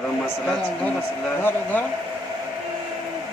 গরম মশলা, চিকেন মশলা। ধরো ধরো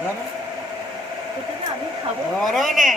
ধরো আমি খাবো। ধরো না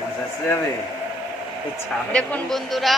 মাছ আসতে যাবে। দেখুন বন্ধুরা,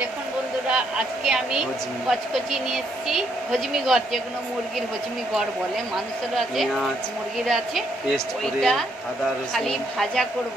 দেখুন বন্ধুরা, আজকে আমি হজমি। কচকচি নিয়ে এসেছি। হজমি গড়, যেগুলো মুরগির হজমি গড় বলে, মানুষেরও আছে, পেঁয়াজ মুরগির আছে। পেস্ট করে ওইটা আদা খালি রসুন, ভাজা করব,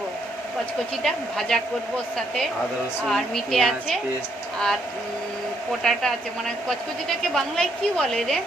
কচকচিটা ভাজা করব ওর সাথে। আদা রসুন আর মিটে পেঁয়াজ আছে, পেস্ট, আর পোটাটা আছে। মানে কচকচিটাকে বাংলায় কি বলে রে?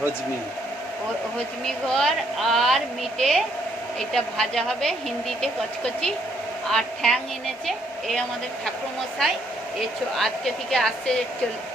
হজমি। হজমি গড় আর মিটে, এটা ভাজা হবে, হিন্দিতে কচকচি। আর ঠ্যাং এনেছে এই আমাদের ঠাকুরমশাই। এ আজকে থেকে আসছে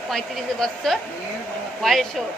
35 বছর বয়স ওর।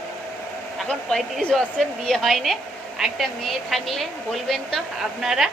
এখন 35 বছর, বিয়ে হয়নি। একটা মেয়ে থাকলে বলবেন তো আপনারা,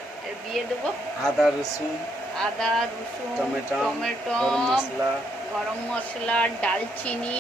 বিয়ে দেবো। আদা রসুন, আদা রসুন, টমেটো, টমেটো, গরম মশলা, গরম মশলা, ডালচিনি,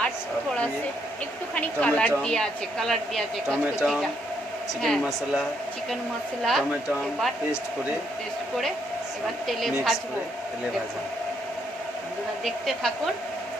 আর সব থোড়া দিয়ে, সে একটুখানি টমেটো, কালার দিয়ে আছে, কালার দিয়ে আছে টমেটো, কচকচিটা। চিকেন হ্যাঁ, মশলা, চিকেন মশলা টমেটো এবার পেস্ট করে পেস্ট করে এবার তেলে মিক্স ভাজবো। করে তেলে ভাজা। দেখুন বন্ধুরা, দেখতে থাকুন।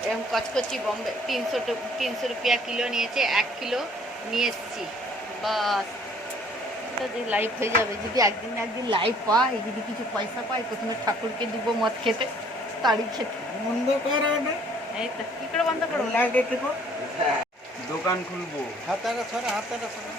এরকম কচকচি বম্বে 300 রুপিয়া কিলো নিয়েছে, 1 কিলো নিয়ে এসছি। বাস, যদি লাইভ হয়ে যাবে, যদি একদিন না একদিন লাইভ পাই, যদি কিছু পয়সা পাই, প্রথমে ঠাকুরকে দিব মদ খেতে, তাড়ি খেতে। বন্ধ করো না এই তো, কি করে বন্ধ করবো? লাগে টিপো দোকান খুলবো। হাতাটা ছড়া হাতাটা ছড়া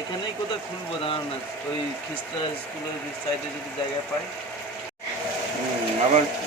এখানেই কোথাও খুলবো, দাঁড়ান না, ওই খিস্টা স্কুলের সাইডে যদি জায়গা পাই। আবার কি?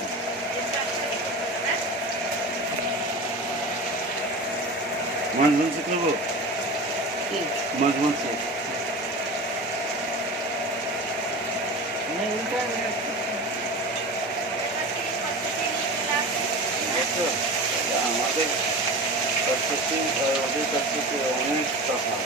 মাছ মাংস করবো, মাছ মাংস। বুঝছো? আমাদের প্রত্যেকটি ওদের প্রত্যেকটি অনেক তফাৎ।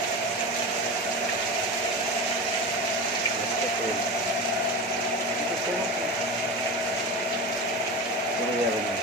করে যাবে না,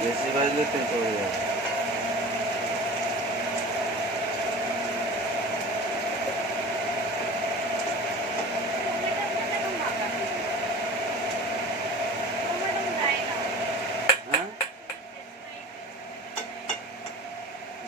বেশি বাজলে তেল পড়ে যাবে। হ্যাঁ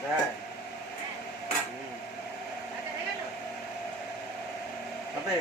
দেয়। হবে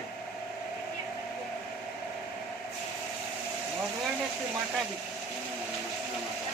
মশলাটা একটু মাখাবি মশলা মাখা।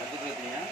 আর দুটো দিই, হ্যাঁ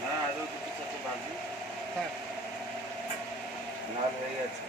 হ্যাঁ, আরো দুটো সাথে ভাজি। থাক লাল হয়ে গেছে,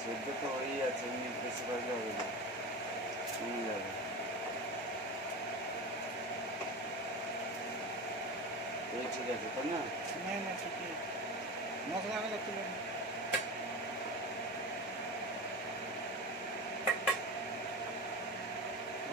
সেদ্ধ তো হয়েই আছে, এমনি বেশি ভাজলে হবে না, কমে যাবে। এই ঠিক আছে, তাই না? না না ঠিকই মশলাগুলো তুলে নে।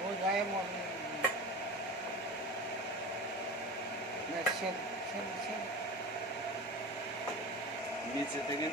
ও যায় মশলা না সেন সেন সেন নিচে থেকে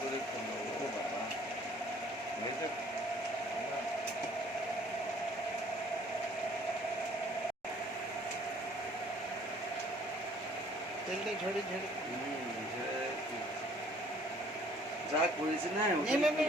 করে খুলবো। ও বাবা, হয়েছে? তেলটা ঝরে ঝরে যা করেছে না, নে, নে, নে।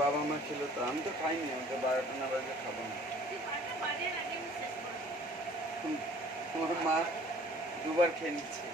বাবা মা খেলো তো, আমি তো খাইনি, আমি তো 12টা না বাজে খাবো না। তোমার মা দুবার খেয়ে নিচ্ছে।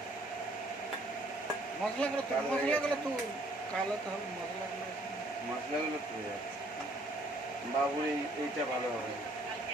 মশলাগুলো তো কালো হয়ে মশলাগুলো গেছে। তো কালো তো হবে মশলাগুলো মশলাগুলো তো হয়ে যাচ্ছে। বাবুর এইটা ভালো হবে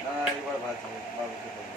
না, এবার ভাজবো, বাবুকে বলবো।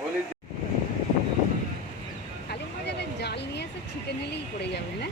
বলি খালি মজাদের জাল নিয়ে এসে ছিটে নিলেই পড়ে যাবে না?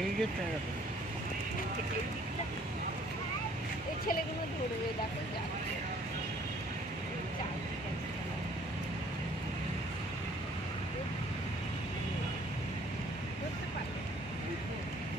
এই যে টাকা এই ছেলেগুলো ধরবে, দেখো জাল।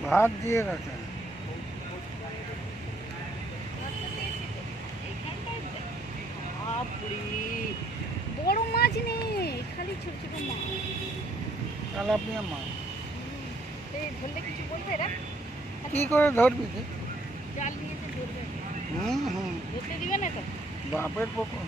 ভাত দিয়ে রাখা বাপরে, বড় মাছ নেই, খালি ছোট ছোট মাছ। তেলাপিয়া মাছ এই ধরলে কিছু বলবে এরা? কি করে ধরবি তুই? জাল নিয়েছে ধরবে, হুম ধরতে দিবে না তো। বাপের পুকুর।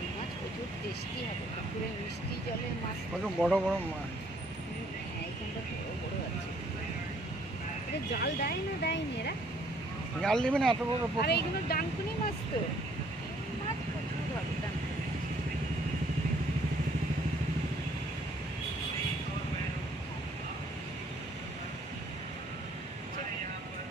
এই মাছ প্রচুর টেস্টি হবে, পুকুরে মিষ্টি জলের মাছ। কত বড় বড় মাছ। এইখানটা তো বড় আছে। এটা জাল দেয় না দেয়নি এরা? জাল দিবি না, এত বড় আর পুকুর। এইগুলো ডানকুনি মাছ তো, এই মাছ প্রচুর হবে ডানকুনি।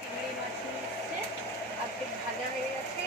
চিংড়ি মাছ নিয়ে এসছে, আজকে ভাজা হয়ে গেছে,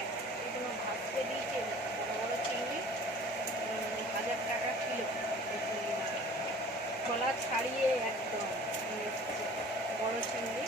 এগুলো ভাজতে দিয়েছে। বড় বড় চিংড়ি, 1000 টাকা কিলো এই চিংড়ি মাছ, খোলা ছাড়িয়ে একদম নিয়ে এসছে। বড় চিংড়ি,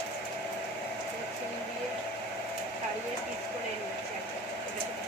চিংড়ি দিয়ে ছাড়িয়ে পিস করে নিয়েছে একদম ছোটো ছোটো।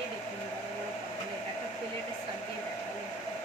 এই দেখুন বড় বড় পাবলেট, একটা প্লেটের সাজিয়ে দেখাবো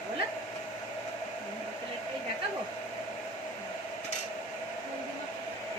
বলে, প্লেটটাই দেখাবো।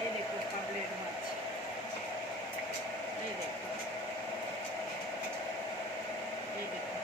এই দেখো পাবলেট মাছ, এই দেখো, এই দেখো,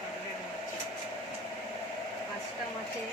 পাবলেট মাছ। 5টা মাছে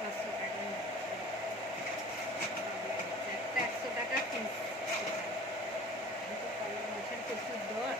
500 টাকা, একটা 100 টাকা পিস। মাছের প্রচুর দর।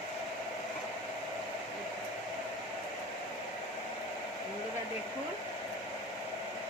বন্ধুরা দেখুন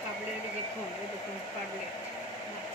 পাবলেট, দেখুন এই দেখুন পাবলেট মাছ।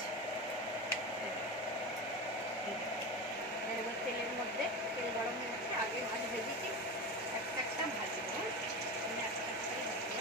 এবার তেলের মধ্যে, তেল গরম হয়ে গেছে, আগে মাছ ভেজেছি, একটা একটা ভাজবো। আমি একটা একটাই ভাজবো।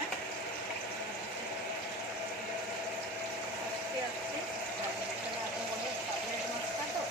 আস্তে আস্তে ভাজবো, এত বড় পাবলেট মাছটা তো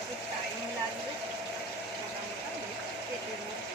একটু টাইম লাগবে। মোটা মোটা তেলের মধ্যে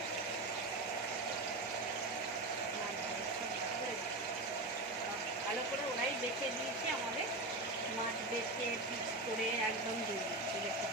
ভালো করে ওরাই বেছে দিয়েছে, আমাদের মাছ বেছে পিস করে একদম দিয়ে দিচ্ছে। দেখুন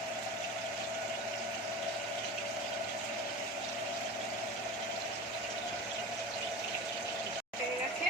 হয়ে গেছে,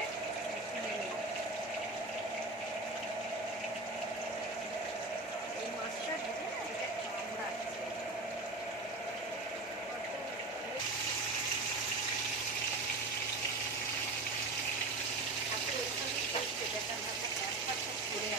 তুলে নেব। এই মাছটা দেখে না, এটা কামড়াচ্ছে। করে